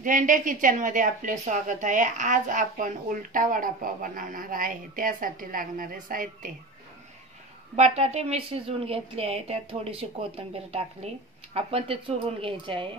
झेंडे किचन मध्ये आपले स्वागत आहे। आज आपण उलटा वडापाव बनवणार आहे। त्यासाठी लागणारे साहित्य: बटाटे मी शिजवून घेतले आहे, त्यात थोडीशी कोथिंबीर टाकली, आपण ते चुरून घ्यायचे आहे।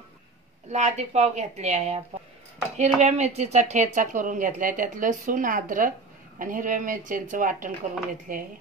लादी पाव घेतले आहे, आपण हिरव्या मिरचीचा ठेचा करून घेतलाय, त्यात लसूण, अद्रक आणि हिरव्या मिरचींचं वाटण करून घेतले आहे।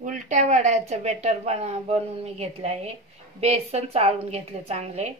उलट्या वड्याचं बेटर बनवून मी घेतलं आहे। बेसन चाळून घेतले चांगले,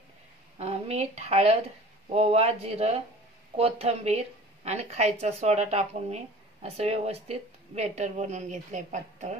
मीठ, हळद, ओवा, जिरं, कोथिंबीर आणि खायचा सोडा टाकून मी असं व्यवस्थित बेटर बनवून घेतलंय पातळ।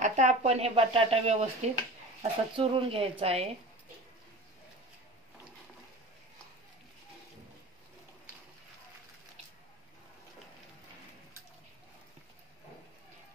आता आपण हे बटाटा व्यवस्थित असा चुरून घ्यायचा आहे।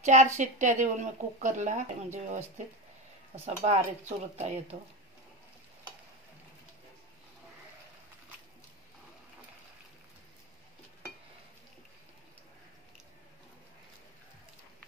चार शिट्ट्या देऊन मी कुकरला म्हणजे व्यवस्थित असा बारीक चुरता येतो।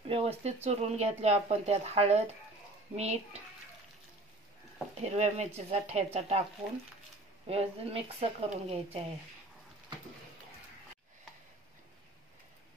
व्यवस्थित चुरून घेतले आपण त्यात हळद, मीठ, हिरव्या मिरचीचा ठेचा टाकून व्यवस्थित मिक्स करून घ्यायचे आहे।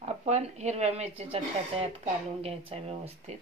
आपण हिरव्या मिरचीचा ठेचा यात घालून घ्यायचा व्यवस्थित।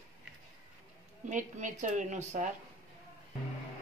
मीठ मी चवीनुसार,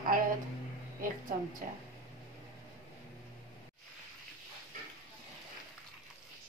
हळद 1 चमचा,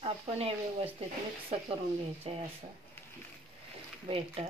आपण हे व्यवस्थित मिक्स करून घ्यायचे आहे असं बेटर।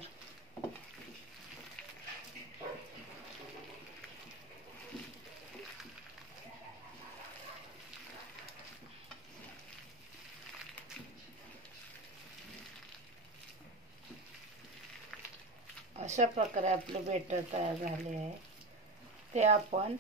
अशा प्रकारे आपलं बेटर तयार झाले आहे। ते आपण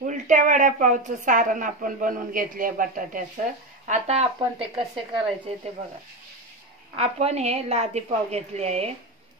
उलट्या वडापावचं सारण आपण बनवून घेतले बटाट्याचं। आता आपण ते कसे करायचे ते बघा। आपण हे लादी पाव घेतले आहे,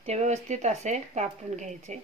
ते व्यवस्थित असे कापून घ्यायचे।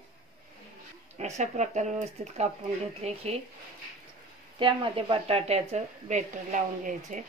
अशा प्रकारे व्यवस्थित कापून घेतले की त्यामध्ये बटाट्याचं बेटर लावून घ्यायचे।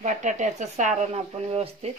बटाट्याचं सारण आपण व्यवस्थित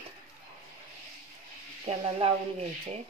त्याला लावून घ्यायचे।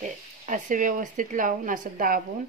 ते असे व्यवस्थित लावून असं दाबून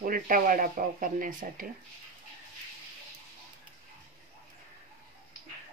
उलटा वडापाव करण्यासाठी।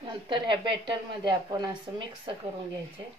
नंतर या बेटर मध्ये आपण असं मिक्स करून घ्यायचे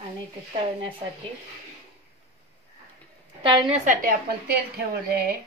आणि ते तळण्यासाठी आपण तेल ठेवले आहे।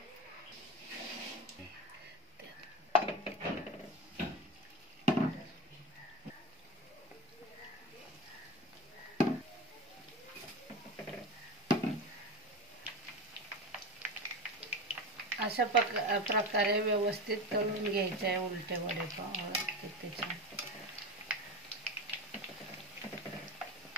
अशा प्रकारे व्यवस्थित तळून घ्यायचे आहे उलटे वडापाव। किती छान!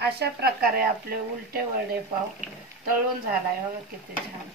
अशा प्रकारे आपले उलटे वडेपाव तळून झालाय बघा, किती छान!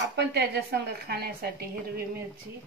आपण त्याच्या संग खाण्यासाठी हिरवी मिरची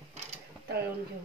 तळून घेऊ।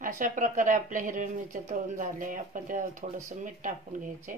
अशा प्रकारे आपल्या हिरवी मिरची तळून झाले। आपण त्याला थोडंसं मीठ टाकून घ्यायचे,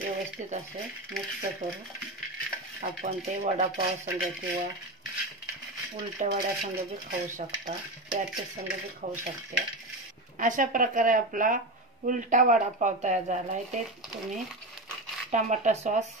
व्यवस्थित असे मिक्स करून आपण ते वडापाव संग किंवा उलट्या वड्या संग बी खाऊ शकता, त्याच्या संग बी खाऊ शकता। अशा प्रकारे आपला उलटा वडापाव तयार झाला आहे। ते तुम्ही टमाटा सॉस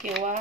किंवा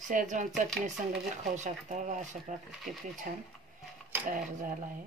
शेजवान चटणी संग बी खाऊ शकता। अशा प्रकारे किती छान तयार झाला आहे.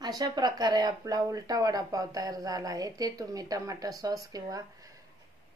अशा प्रकारे आपला उलटा वडापाव तयार झाला आहे. ते तुम्ही टमाटर सॉस किंवा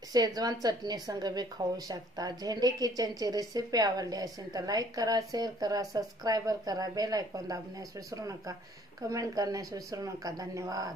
शेजवान चटणी संग बी खाऊ शकता. झेंडे किचनची रेसिपी आवडली असेल तर लाईक करा, शेअर करा, सबस्क्राईब करा, बेल आयकॉन दाबण्यास विसरू नका, कमेंट करण्यास विसरू नका. धन्यवाद.